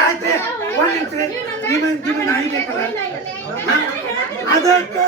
ಆಯ್ತ್ರಿ ಒಂದ್ ನಿಮಿಷ ನಿಮ್ಮ ನಾಯಿ ಬೇಕಲ್ಲ ಅದಕ್ಕೆ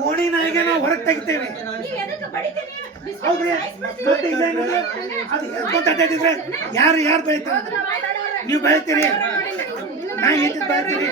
ಓಣಿ ನಾಯಿಗೆ ನಾವು ಹೊರಗೆ ತೆಗಿತೇವೆ ಹೌದ್ರಿ ಅದು ಹೇಳ್ಕೊಂತ ಅಡ್ಡಾಡಿದ್ರೆ ಯಾರು ಬೆಳಿತಾರೆ ನೀವು ಬೆಳಿತೀರಿ ನಾಯಿ ಎತ್ತಿದ್ ಬೆಳಿತೀರಿ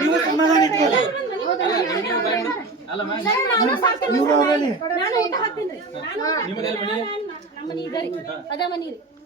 ನೀವು ಸಮಾಧಾನ ಇಟ್ಕೊಳ್ಳಿ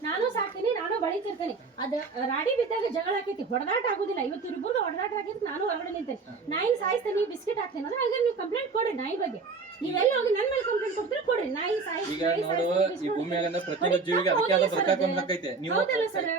ನಾನು ಸಾಕ್ತೀನಿ ನಾನು ಬಳಿತಿರ್ತೇನೆ ಅದ ರಾಡಿ ಬಿದ್ದಾಗ ಜಗಳ ಹಾಕೈತಿ ಹೊಡೆದಾಟ ಆಗುದಿಲ್ಲ ಇವತ್ತು ಇಬ್ಬರು ಹೊಡೆದಾಟ ಆಗಿದ್ದು ನಾನು ಹೊರಗಡೆ ನಿಂತೇನೆ ನಾಯಿನ ಸಾಯಿಸ್ತೇನೆ ಬಿಸ್ಕೆಟ್ ಹಾಕ್ತೇನೆ ಅಂದ್ರೆ ಹಂಗ ನೀವು ಕಂಪ್ಲೇಂಟ್ ಕೊಡ್ರಿ ನಾಯಿ ಬಗ್ಗೆ ನೀವೆಲ್ಲ ಹೋಗಿ ನನ್ನ ಮೇಲೆ ಕಂಪ್ಲೇಂಟ್ ಕೊಡ್ತೀರಿ ಕೊಡ್ರಿ ನಾಯಿ ಈಗ ನೋಡುವ ಈ ಭೂಮಿಯಾಗ ಪ್ರತಿಯೊಂದು ಜೀವಿಗೆ ಅದಕ್ಕೆ ಆದ ಬರ್ಕಾಕ್ ಹಾಕೈತೆ ನೀವು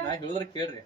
ನಾ ಹೇಳಿದ್ರೆ ಕೇಳ್ರಿ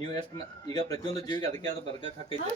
ನೀವು ಎಷ್ಟು ಈಗ ಪ್ರತಿಯೊಂದು ಜೀವಿಗೆ ಅದಕ್ಕೆ ಆದ ಬರ್ಕಾಕ್ ಹಾಕೈತೆ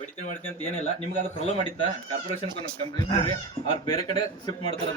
ಬಡಿತೀನಿ ಮಾಡ್ತೀನಿ ಅಂತ ಏನಿಲ್ಲ ನಿಮ್ಗೆ ಅದು ಪ್ರಾಬ್ಲಮ್ ಮಾಡಿತ್ತಾ ಕಾರ್ಪೊರೇಷನ್ ಕಂಪ್ಲೇಂಟ್ ಕೊಡ್ರಿ ಅವ್ರು ಬೇರೆ ಕಡೆ ಶಿಫ್ಟ್ ಮಾಡ್ತಾರ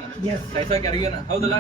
ಸಾಯ್ಸಾಕ್ ಯಾರಿಗೇನ ಹೌದಲ್ಲ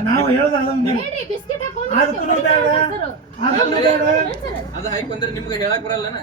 ಅದು ಹಾಕಿ ಬಂದ್ರೆ ನಿಮ್ಗೆ ಹೇಳಕ್ ಬರಲ್ಲನ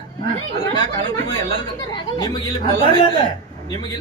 ಅದ್ರ ಮ್ಯಾಗ ಕಾನೂನು ಕ್ರಮ ಎಲ್ಲರಿಗೂ ನಿಮ್ಗೆ ಇಲ್ಲಿ ಪ್ರಾಬ್ಲಮ್ ಐತೆ ನಿಮಗೆ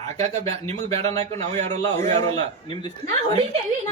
ಹಾಕಾಕ ನಿಮಗ್ ಬೇಡ ಅನ್ನಕ ನಾವು ಯಾರಲ್ಲ ಅವ್ರು ಯಾರಲ್ಲ ನಿಮ್ದು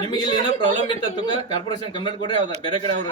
ನಿಮಗೆ ಇಲ್ಲಿ ಏನೋ ಪ್ರಾಬ್ಲಮ್ ಇತ್ತು ಕಾರ್ಪೊರೇಷನ್ ಕಂಪ್ಲೇಂಟ್ ಕೊಡ್ರಿ ಅವ್ರ ಬೇರೆ ಕಡೆ ಅವ್ರು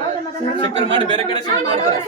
ಚೆಕ್ ಮಾಡಿ ಬೇರೆ ಕಡೆ ಶಿಫ್ಟ್ ಮಾಡ್ತಾರೆ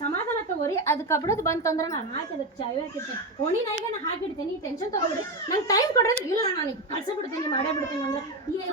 ಸಮಾಧಾನ ತಗೋರಿ ಅದ್ ಕಬ್ಬಡದ್ ಬಂತಂದ್ರ ನಾನು ಹಾಕಿ ಅದಕ್ಕೆ ಚಾವಿ ಹಾಕಿರ್ತೇನೆ ಓಣಿ ನಾಯಿಗೆ ನಾ ಹಾಕಿಡ್ತೀನಿ ಟೆನ್ಷನ್ ತಗೋರಿ ನಂಗೆ ಟೈಮ್ ಕೊಡ್ರಿ ಇಲ್ಲ ನಾನು ಕಳ್ಸ ಬಿಡ್ತೀನಿ ಮಾಡೇ ಬಿಡ್ತೀನಿ ಅಂದ್ರೆ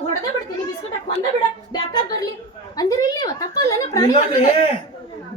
ಹೊಡೆದೇ ಬಿಡ್ತೀನಿ ಬಿಸ್ಕೆಟ್ ಹಾಕಿ ಕೊಂದ ಬಿಡ ಬ್ಯಾಕಪ್ ಬರ್ಲಿ ಅಂದಿರಿ ಇಲ್ಲಿ ತಪ್ಪಲ್ಲ ಪ್ರಾಣಿ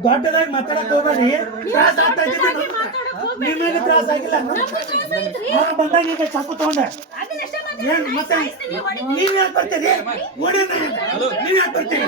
ದೊಡ್ಡದಾಗಿ ಮಾತಾಡಕ್ ಹೋಗ್ಬೇಡಿ ತ್ರಾಸ ಆಗ್ತಾ ಇದ್ದೀನಿ ನಿಮಗೆ ತ್ರಾಸ ಆಗಿಲ್ಲ ಅವ್ರು ಬಂದಾಗ ಈಗ ಚಾಕು ತಗೊಂಡೆ ಏನ್ ಮತ್ತೆ ನೀವ್ ಯಾಕೆ ಬರ್ತೀರಿ ಓಡಿ ನೀವ್ ಯಾಕೆ ಬರ್ತೀರಿ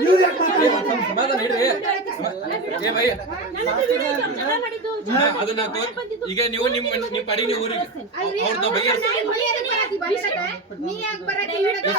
ನೀವ್ ಯಾಕೆ ಸಮಾಧಾನ ಇಡ್ರಿ ಅದನ್ನ ಈಗ ನೀವು ನಿಮ್ಮ ಪಡಿ ನೀವು ಊರಿಗೆ ಅವ್ರದ್ದು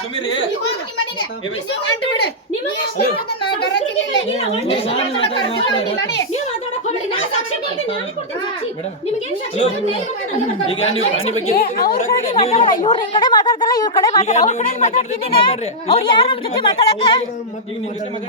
ಸುಮೀರಿ ಈಗ ನೀವು ಪ್ರಾಣಿ ಬಗ್ಗೆ ಇವ್ರ ಕಡೆ ಮಾತಾಡ್ದಲ್ಲ ಇವ್ರ ಕಡೆ ಮಾತಾಡ್ತಿದ್ದೀನಿ ಅವ್ರು ಯಾರ ಜೊತೆ ಮಾತಾಡಕ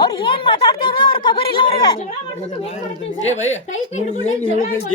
ಅವ್ರು ಏನ್ ಮಾತಾಡ್ತಾರೋ ಅವ್ರ ಖಬರ್ ಇಲ್ಲ ಅವ್ರಿಗೆ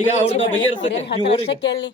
ಈಗ ಅವ್ರನ್ನ ಬಗೆಹರಿಸ್ತಾರೆ ಕೇಳಿ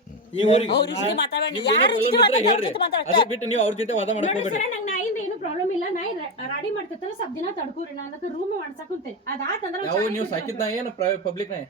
ಅವ್ರ ಜೊತೆ ಮಾತಾಡಬೇಡಿ ಯಾರ ಜೊತೆ ಮಾತಾಡ್ತಾರೆ ಬಿಟ್ಟು ನೀವು ಅವ್ರ ಜೊತೆ ವಾದ ಮಾಡಕ್ ಹೋಗ್ಬೇಡಿ ನಂಗೆ ನಾಯಿಂದ ಏನು ಪ್ರಾಬ್ಲಮ್ ಇಲ್ಲ ನಾಯಿ ರಾಡಿ ಮಾಡ್ತಿರ್ತಾರ ಸ್ವಲ್ಪ ದಿನ ತಡ್ಕೋರಿ ನಾನು ಅದಕ್ಕೆ ರೂಮ್ ಮಾಡ್ಸಕ್ ಕುಂತೇನೆ ಅದಾತಂದ್ರೆ ಯಾವ ನೀವು ಸಾಕಿದ್ ನಾಯಿ ಏನು ಪಬ್ಲಿಕ್ ನಾಯಿ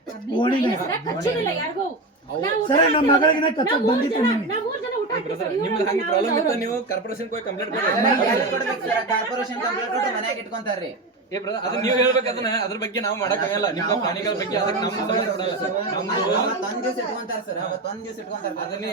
ಕಚ್ಚಿದಿಲ್ಲ ಯಾರಿಗೂ ಸರಿ ನಮ್ಮ ಮಗಳಿಗೆ ಕಚ್ಚಕ್ ಬಂದಿತ್ತು ನಾವು 3 ಜನ ಊಟ ಹಾಕ್ತೀವಿ ನಿಮ್ದು ಹಂಗೆ ಪ್ರಾಬ್ಲಮ್ ಇತ್ತ ನೀವು ಕಾರ್ಪೊರೇಷನ್ ಹೋಗಿ ಕಂಪ್ಲೇಂಟ್ ಕೊಡಿ ಕಾರ್ಪೊರೇಷನ್ ಕಂಪ್ಲೇಂಟ್ ಕೊಟ್ಟು ಮನೆಯಾಗ ಇಟ್ಕೊಂತಾರ್ರಿ ಏ ಬ್ರದರ್ ಅದನ್ನ ನೀವು ಹೇಳ್ಬೇಕು ಅದನ್ನ ಅದ್ರ ಬಗ್ಗೆ ನಾವು ಮಾಡಕ್ ಆಗಲ್ಲ ನಿಮ್ಮ ಪ್ರಾಣಿಗಳ ಬಗ್ಗೆ ಅದಕ್ಕೆ ನಮ್ಮ ಸಂಬಂಧ ಅದನ್ನೇ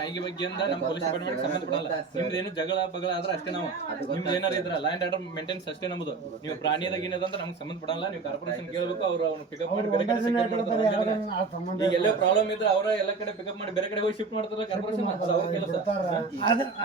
ನಾಯಿಗೆ ಬಗ್ಗೆ ಅಂದ ನಮ್ಮ ಪೊಲೀಸ್ ಡಿಪಾರ್ಟ್ಮೆಂಟ್ ಸಂಬಂಧ ಪಡಲ್ಲ ನಿಮ್ದು ಏನು ಜಗಳ ಪಗಳ ಆದ್ರೆ ಅಷ್ಟೇ ನಾವು ನಿಮ್ದು ಏನಾರ ಇದ್ರ ಲಾ ಅಂಡ್ ಆರ್ಡರ್ ಮೇಂಟೆನ್ಸ್ ಅಷ್ಟೇ ನಮ್ದು ನೀವು ಪ್ರಾಣಿಯಾದಾಗ ಏನದಂತ ನಮ್ಗೆ ಸಂಬಂಧ ಪಡಲ್ಲ ನೀವು ಕಾರ್ಪೊರೇಷನ್ ಕೇಳಬೇಕು ಅವ್ರು ಅವ್ನು ಪಿಕಪ್ ಮಾಡಿ ಬೇರೆ ಕಡೆ ಶಿಫ್ಟ್ ಮಾಡ್ತಾರೆ ಈಗ ಎಲ್ಲೋ ಪ್ರಾಬ್ಲಮ್ ಇದ್ರೆ ಅವರ ಎಲ್ಲ ಕಡೆ ಪಿಕಪ್ ಮಾಡಿ ಬೇರೆ ಕಡೆ ಹೋಗಿ ಶಿಫ್ಟ್ ಮಾಡ್ತಾರೆ ಕಾರ್ಪೊರೇಷನ್ ಅವ್ರ ಕೆಲಸ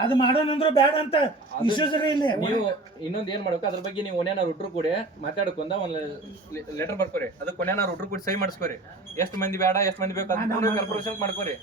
ಅದು ಮಾಡೋಣಂದ್ರೆ ಬೇಡ ಅಂತ ಇಶ್ಯೂಸ್ ಇಲ್ಲಿ ನೀವು ಇನ್ನೊಂದು ಏನ್ ಮಾಡ್ಬೇಕು ಅದ್ರ ಬಗ್ಗೆ ನೀವು ಒನ್ಯಾನ ರುಟ್ರು ಕೂಡ ಮಾತಾಡ್ಕೊಂಡ ಒಂದು ಲೆಟರ್ ಬರ್ಕೋರಿ ಅದಕ್ಕೆ ಒನ್ಯಾನ ರುಟ್ರು ಕೂಡ ಸಹಿ ಮಾಡಿಸ್ಕೋರಿ ಎಷ್ಟು ಮಂದಿ ಬೇಡ ಎಷ್ಟು ಮಂದಿ ಬೇಕು ಅದನ್ನ ಕಾರ್ಪೊರೇಷನ್ ಮಾಡ್ಕೋರಿ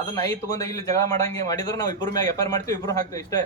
ಅದನ್ನ ಐದು ತಗೊಂಡ ಇಲ್ಲಿ ಜಗಳ ಮಾಡಂಗೆ ಮಾಡಿದ್ರೆ ನಾವು ಇಬ್ರು ಮ್ಯಾಗ ಎಫ್ ಮಾಡ್ತೀವಿ ಇಬ್ರು ಹಾಕ್ತೀವಿ ಇಷ್ಟೇ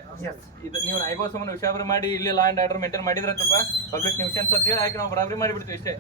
ಇದು ನೀವು ನಾಯಿಗೋಸ್ಕರ ವಿಷಯ ಮಾಡಿ ಇಲ್ಲಿ ಲಾ ಅಂಡ್ ಆರ್ಡರ್ ಮೇಂಟೈನ್ ಮಾಡಿದ್ರೆ ಸ್ವಲ್ಪ ಪಬ್ಲಿಕ್ ನ್ಯೂಸೆನ್ಸ್ ಅಂತ ಹೇಳಿ ಹಾಕಿ ನಾವು ಬರಾಬರಿ ಮಾಡಿಬಿಡ್ತೀವಿ ಇಷ್ಟೇ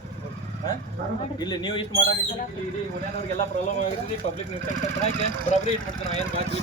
ಇಲ್ಲಿ ನೀವು ಇಷ್ಟು ಮಾಡಾಕಿದ್ದೀರಿ ಇಲ್ಲಿ ಇಡೀ ಒನ್ಯಾನವ್ರಿಗೆಲ್ಲ ಪ್ರಾಬ್ಲಮ್ ಆಗಿರ್ತೀವಿ ಪಬ್ಲಿಕ್ ನ್ಯೂಸೆನ್ಸ್ ಅಂತ ಹಾಕಿ ಬರಾಬರಿ ಇಟ್ಬಿಡ್ತೀವಿ ನಾವು ಏನು ಬಾಕಿ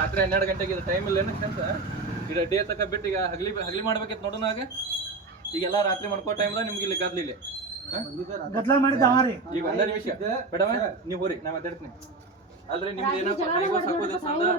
ರಾತ್ರಿ 12 ಗಂಟೆಗೆ ಇದು ಟೈಮ್ ಇಲ್ಲ ಏನಂತ ಈಗ ಡೇ ತಕ ಬಿಟ್ಟು ಈಗ ಹಗಲಿ ಮಾಡ್ಬೇಕಿತ್ತು ನೋಡೋಣ ಆಗ ಈಗೆಲ್ಲ ರಾತ್ರಿ ಮಾಡ್ಕೋ ಟೈಮ್ದಾಗ ನಿಮ್ಗೆ ಇಲ್ಲಿ ಗದ್ಲಿಲ್ಲ ಗದ್ಲ ಮಾಡಿದ ಈಗ 1 ನಿಮಿಷ ಮೇಡಮ್ ನೀವು ಹೋರಿ ನಾ ಮಾತಾಡ್ತೀನಿ ಅಲ್ರಿ ನಿಮ್ದು ಏನೋ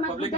ಪಬ್ಲಿಕ್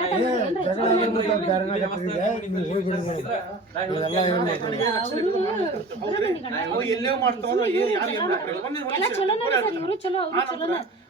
ಎಲ್ಲೇ ಮಾಡ್ತಾವ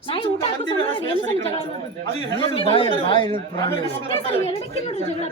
ನಾಯಿ ಊಟ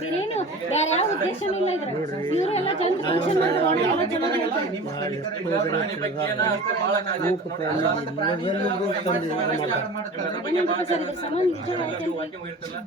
ಬೇರೇನು ಬೇರೆ ಯಾವ ಉದ್ದೇಶ ಇಲ್ಲ ಇದ್ರೆ ಇವರು ಎಲ್ಲ ಜನ ಫಂಕ್ಷನ್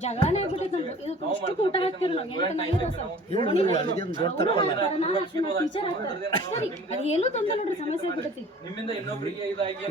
ಜಗಳನೇ ಆಗ್ಬಿಟ್ಟೈತೆ ಇದು ಅಷ್ಟು ಊಟ ಹಾಕ್ತಿರೋ ಅದು ಏನೂ ತೊಂದರೆ ನೋಡ್ರಿ ಸಮಸ್ಯೆ ಆಗ್ಬಿಟ್ಟೈತಿ ನಿಮ್ಮಿಂದ ಇನ್ನೊಬ್ರಿಗೆ ಇದಾಗಿ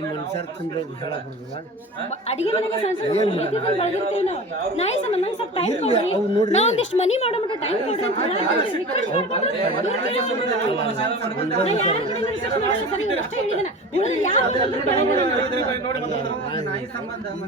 ಅಡಿಗೆ ಮನೆಗೆ ಸಣ್ಣ ಸಣ್ಣ ಬೆಳಗಿರ್ತೀವಿ ನಾವು. ನಾಯಿ ಸಂಬಂಧ ನಂಗೆ ಸ್ವಲ್ಪ ಟೈಮ್ ಕೊಡ್ರಿ, ನಾ ಒಂದಿಷ್ಟು ಮನಿ ಮಾಡೋ ಮಟ್ಟ ಟೈಮ್ ಕೊಡ್ರಿ ಅಂತ ಹೇಳಾಕತ್ತೀನಿ. ರಿಕ್ವೆಸ್ಟ್ ಮಾಡ್ಕೊಂಡ್ರೆ ನಾ ಯಾರ ಕಡೆ ರಿಕ್ವೆಸ್ಟ್ ಮಾಡಲ್ಲ ಸರ್, ಇವ್ರು ಅಷ್ಟೇ ಹೇಳಿದಾನ. ಉಳಿದ್ರೆ ಯಾರು ಬಂದ್ರು ಕೇಳಂಗಿಲ್ಲ ನಾನು.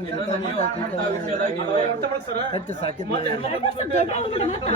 ಇನ್ನೊಂದು ನೀವು ಅಂತ ವಿಷಯದಾಗ ನೀವು ದೊಡ್ಡ ಹುಡುಗ ಮತ್ತೆ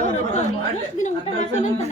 ಅವ್ರು ಬರ್ತಾರೆ. ಎಷ್ಟು ದಿನ ಊಟ ಮಾಡ್ತಾನೆ ಅಂತ ನಮ್ಗೆ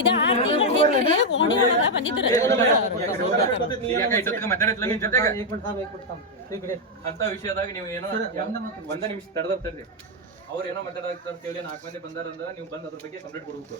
ಇದು 6 ತಿಂಗಳ ಹಿಂದೆ ಓಣಿ ಒಳಗ ಬಂದಿದ್ರು. ಯಾಕೆ ಇಷ್ಟೊತ್ತಿಗೆ ಮಾತಾಡಿದ್ಲ ನಿನ್ ಜೊತೆಗೆ ಅಂತ ವಿಷಯದಾಗ ನೀವು ಏನೋ ಒಂದೇ ನಿಮಿಷ ತರ್ರಿ. ಅವ್ರು ಏನೋ ಮಾತಾಡಕ್ತಾರ ಅಂತ ಹೇಳಿ 4 ಮಂದಿ ಬಂದಾರಂದ್ರ ನೀವು ಬಂದ್ ಅದ್ರ ಬಗ್ಗೆ ಕಂಪ್ಲೇಂಟ್ ಕೊಡ್ಬೇಕು.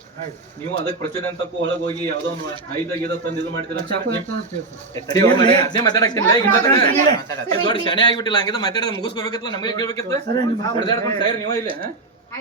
ನೀವು ಅದಕ್ಕೆ ಪ್ರಚೋದನೆ ಅಂತಕ್ಕೂ ಒಳಗೆ ಹೋಗಿ ಯಾವ್ದೋ ಒಂದು 5 ತಂದು ಇದು ಮಾಡ್ತೀರ ಅದೇ ಮಾತಾಡಕ್ತಿಲ್ಲ. ದೊಡ್ಡ ಶನಿ ಆಗಿಬಿಟ್ಟಿಲ್ಲ, ಹಂಗಿದ ಮಾತಾಡಿದ ಮುಗಿಸ್ಕೋಬೇಕಿತ್ತಲ್ಲ, ನಮಗೆ ಕೇಳ್ಬೇಕಿತ್ತು. ಹೊಡೆದಾಡ್ಕೊಂಡು ತಯಾರಿ ನೀವ ಇಲ್ಲ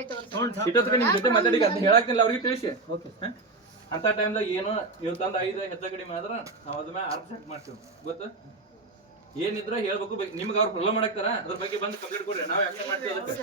ಇಷ್ಟೊತ್ತಿಗೆ ನಿಮ್ ಜೊತೆ ಮಾತಾಡಿ ಅದ್ ಹೇಳಾಕ್ತಿಲ್ಲ ಅವ್ರಿಗೆ ತಿಳಿಸಿ. ಅಂತ ಟೈಮ್ದಾಗ ಏನೋ ನೀವು ತಂದು 5 ಹೆಚ್ಚ ಕಡಿಮೆ ಆದ್ರ ನಾವ್ ಅದ್ರ ಮೇಲೆ ಆರ್ಪ್ ಚೆಕ್ ಮಾಡ್ತೀವಿ. ಗೊತ್ತು ಏನಿದ್ರ ಹೇಳ್ಬೇಕು. ನಿಮ್ಗೆ ಅವ್ರು ಪ್ರಾಬ್ಲಮ್ ಮಾಡಾಕ್ತಾರ, ಅದ್ರ ಬಗ್ಗೆ ಬಂದು ಕಂಪ್ಲೇಂಟ್ ಕೊಡ್ರಿ, ನಾವ್ ಆಕ್ಷನ್ ಮಾಡ್ತೀವಿ. ಅದಕ್ಕೆ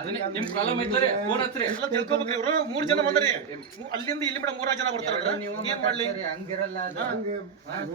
ಅದನ್ನೇ ನಿಮ್ ಪ್ರಾಬ್ಲಮ್ ಐತ್ರಿ, ಫೋನ್ ಹಚ್ಚ್ರಿ. ತಿಳ್ಕೊಬೇಕ್ರಿ ಇವ್ರು 3 ಜನ ಬಂದ್ರಿ, ಅಲ್ಲಿಂದ ಇಲ್ಲಿ ಬಿಡ 3 ಜನ ಬರ್ತಾರ. ಏನ್ ಮಾಡ್ಲಿ?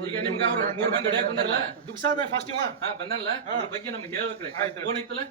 ಈಗ ನಿಮ್ಗೆ ಅವ್ರು 3 ಮಂದಿ ಹೊಡ್ಯಾಕ್ ಬಂದಾರಲ್ಲ, ದುಕ್ಸಾದ ಫಾಸ್ಟ್ ಇವ ಬಂದಲ್ಲ, ಅದ್ರ ಬಗ್ಗೆ ನಮ್ಗೆ ಹೇಳ್ಬೇಕ್ರಿ. ಫೋನ್ ಐತಲ್ಲ,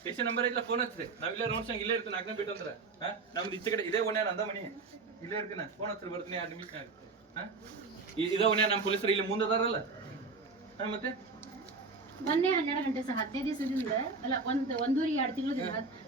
ಸ್ಟೇಷನ್ ನಂಬರ್ ಐತಲ್ಲ, ಫೋನ್ ಹಚ್ಚ್ರಿ. ನಾವ್ ಇಲ್ಲೇ ರೌಂಡ್ ಸಂಗ್ ಇಲ್ಲೇ ಇರ್ತೀನಿ. 4 ಬಿಟ್ಟು ಅಂದ್ರ ನಮ್ದು ಈಚೆ ಕಡೆ ಇದೇ ಒಣ್ಯಾನ ಅಂದ ಮನಿ ಇಲ್ಲೇ ಇರ್ತೀನಿ. ಫೋನ್ ಹಚ್ಚ್ರಿ, ಬರ್ತೀನಿ 2 ನಿಮಿಷ. ಇದೇ ಒಣ್ಯಾ ನಮ್ಮ ಪೊಲೀಸರು ಇಲ್ಲಿ ಮುಂದೆ ಅದಾರಲ್ಲ. ಮತ್ತೆ ಮೊನ್ನೆ 12 ಗಂಟೆ ಸಹ 15 ದಿವಸದಿಂದ ಅಲ್ಲ, 1.5-2 ತಿಂಗಳ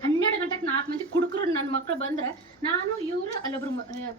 12 ಗಂಟೆಗೆ 4 ಮಂದಿ ಕುಡುಕರು ನನ್ನ ಮಕ್ಳು ಬಂದ್ರೆ, ನಾನು ಇವ್ರು ಅಲ್ಲೊಬ್ರು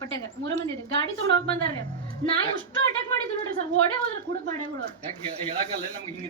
ಪಟ್ಟೆಗ 3 ಮಂದಿ ಇದೆ, ಗಾಡಿ ತಗೊಂಡು ಹೋಗಿ ಬಂದಾರ್ರಿ. ನಾಯಿ ಅಷ್ಟು ಅಟ್ಯಾಕ್ ಮಾಡಿದ್ರು ನೋಡ್ರಿ ಸರ್, ಓಡೇ ಹೋದ್ರ ಕುಡುಕ್ ಬಾಡೆಗಳು. ಯಾಕೆ ಹೇಳಕಲ್ಲ ನಮ್ಗೆ ಹಿಂಗೆ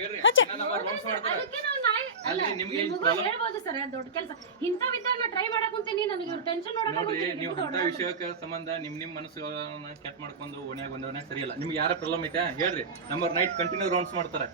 ಹೇಳ್ರಿ, ನಮ್ಮ ರೌಂಡ್ಸ್ ಮಾಡ್ತಾರೆ. ಅದಕ್ಕೆ ನಾವು ನಾಯಿ ಅಲ್ಲ, ನಿಮಗೂ ಹೇಳ್ಬೋದು ಸರ್, ದೊಡ್ಡ ಕೆಲಸ ಇಂಥವಿದ್ದಾಗ ನಾ ಟ್ರೈ ಮಾಡಕ್ ಕುಂತೀನಿ. ನನಗೆ ಇವ್ರು ಟೆನ್ಷನ್ ನೋಡ್ರಿ, ನೀವು ಅಂತ ವಿಷಯಕ್ಕೆ ಸಂಬಂಧ ನಿಮ್ ಮನಸ್ಸುಗಳನ್ನ ಕೆಟ್ಟ ಮಾಡ್ಕೊಂಡು ಓಣ್ಯಾಗ ಬಂದವನೇ ಸರಿಯಲ್ಲ. ನಿಮ್ಗೆ ಯಾರ ಪ್ರಾಬ್ಲಮ್ ಐತೆ ಹೇಳ್ರಿ, ನಂಬರ್ ನೈಟ್ ಕಂಟಿನ್ಯೂ ರೌಂಡ್ಸ್ ಮಾಡ್ತಾರೆ.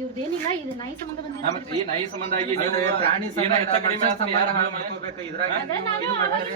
ಇವ್ರದೇನಿಲ್ಲ, ಇದು ನಾಯಿ ಸಂಬಂಧ ಬಂದಿಲ್ಲ. ಈ ನಾಯಿ ಸಂಬಂಧ ಆಗಿ ನೀವು ಪ್ರಾಣಿ ಏನೋ ಹೆಚ್ಚ ಕಡಿಮೆ ಆದ್ರೆ ಯಾರ ಮಾಡ್ಕೋಬೇಕು ಇದ್ರಾಗ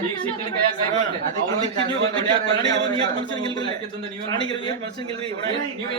ಈಗ ಸಿಟ್ಟಿನ ಕೈಯಾಗ ಕೈ ಕೊಟ್ಟೆ. ಅವ್ರಿಗೆ ನೀವು ಒಂದು ಹೊಡ್ಯಾಕ್ ಬಂದ್ರೆ ಅವ್ರು ನೀವೇ ಹಾಕಿದ್ದೊಂದು ನೀವೇನ್ ಮಾಡೋದು? ಈಗ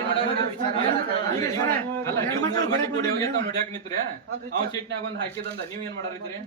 ನೀವು ಅಲ್ಲ, ನೀವು 3 ಮಂದಿ ಕೂಡಿ ಹೋಗಿ ಅವ್ನು ಹೊಡ್ಯಾಕ್ ನಿಂತ್ರಿ, ಅವ್ನ ಸೀಟ್ನಾಗ ಒಂದು ಹಾಕಿದಂದ ನೀವ್ ಏನ್ ಮಾಡಾರಿದ್ರಿ?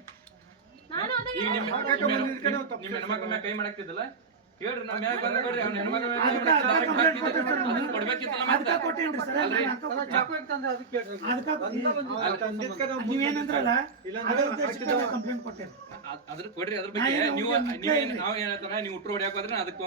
ಈಗ ನಿಮ್ಮ ಹೆಣ್ಮಕ್ಳ ಮ್ಯಾಗ ಕೈ ಮಾಡಾಕ್ತಿದ್ದಲ್ಲ, ಹೇಳ್ರಿ ನಮ್ಮ ಮ್ಯಾಗ ಬಂದ ಕೊಡ್ರಿ. ಅವ್ನ ಹೆಣ್ಮಕ್ಳ ಮ್ಯಾಗ ಕೊಡ್ಬೇಕಿತ್ತಲ್ಲ ಮತ್ತೆ. ನೀವೇನಂದ್ರಲ್ಲ ಕಂಪ್ಲೇಂಟ್ ಕೊಟ್ಟೇನೆ. ಅದ್ರ ಕೊಡ್ರಿ. ಅದ್ರ ಬಗ್ಗೆ ನೀವು ನಾವ್ ಏನಂತಾರ, ನೀವು ಉಟ್ರು ಹೊಡ್ಯಾಕ ಹೋದ್ರೆ ಅದಕ್ಕೆ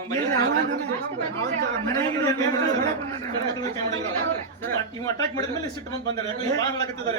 ಇವ್ ಅಟ್ಯಾಕ್ ಮಾಡಿದ್ಮೇಲೆ ಸಿಟ್ಟು ಬಂದ್ ಬಂದಾರೆ. ಬಾಳ ಹೇಳಕತ್ತಿದ್ದಾರೆ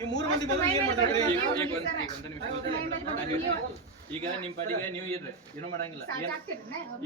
ಈ 3 ಮಂದಿ ಬಂದ್ರೆ ಏನ್ ಮಾಡ್ತಾರೆ? ಈಗ ನಿಮ್ ಪಾಟಿಗೆ ನೀವು ಇರ್ರಿ, ಏನೂ ಮಾಡಂಗಿಲ್ಲ.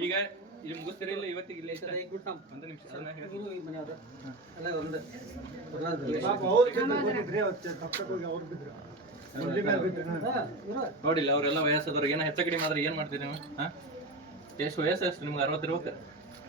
ಈಗ ಇಲ್ಲಿ ಮುಗಿಸ್ತೀರಿ ಇಲ್ಲ ಇವತ್ತಿಗೆ ಇಲ್ಲೇ ಒಂದು ನಿಮಿಷ ಅದನ್ನ ನೋಡಿಲ್ಲ, ಅವರೆಲ್ಲ ವಯಸ್ಸಾದವ್ರಿಗೆ ಏನೋ ಹೆಚ್ಚ ಕಡಿಮೆ ಆದ್ರೆ ಏನ್ ಮಾಡ್ತೀರಿ ನೀವು? ಎಷ್ಟು ವಯಸ್ಸು? ಎಷ್ಟು ನಿಮ್ಗೆ 60 ಇರ್ಬೇಕು?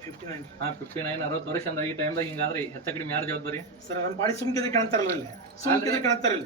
59 60 ವರ್ಷ ಅಂದ್ರೆ ಈ ಟೈಮ್ದಾಗ ಹಿಂಗಾದ್ರೆ ಹೆಚ್ಚ ಕಡಿಮೆ ಯಾರು ಜವಾಬ್ದಾರಿ? ಸರ್ ನಮ್ಮ ಬಾಡಿ ಸುಮ್ಕಿದ್ರೆ ಕಾಣ್ತಾರಲ್ಲ, ಇಲ್ಲಿ ಸುಮ್ಕಿದ್ರೆ ಕಾಣ್ತಾರಲ್ಲ.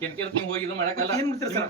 ಕೆನ್ಕೆಲ್ ನಿಮ್ಗೆ ಹೋಗಿ ಇದು ಮಾಡಕ್ಕಲ್ಲ.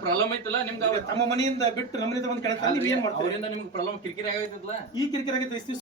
ಪ್ರಾಬ್ಲಮ್ ಐತಲ್ಲ ನಿಮ್ಗೆ, ತಮ್ಮ ಮನೆಯಿಂದ ಬಿಟ್ಟು ನಮ್ಮ ಮನೆಯಿಂದ ಬಂದು ಕಾಣ್ತಾರೆ. ಏನ್ ಮಾಡ್ತಾರೆ? ಅವರಿಂದ ನಿಮ್ಗೆ ಪ್ರಾಬ್ಲಮ್ ಕಿರಿಕಿರಿ ಆಗೈತಲ್ಲ. ಈ ಕಿರಿಕಿರಿ ಆಗೈತೆ.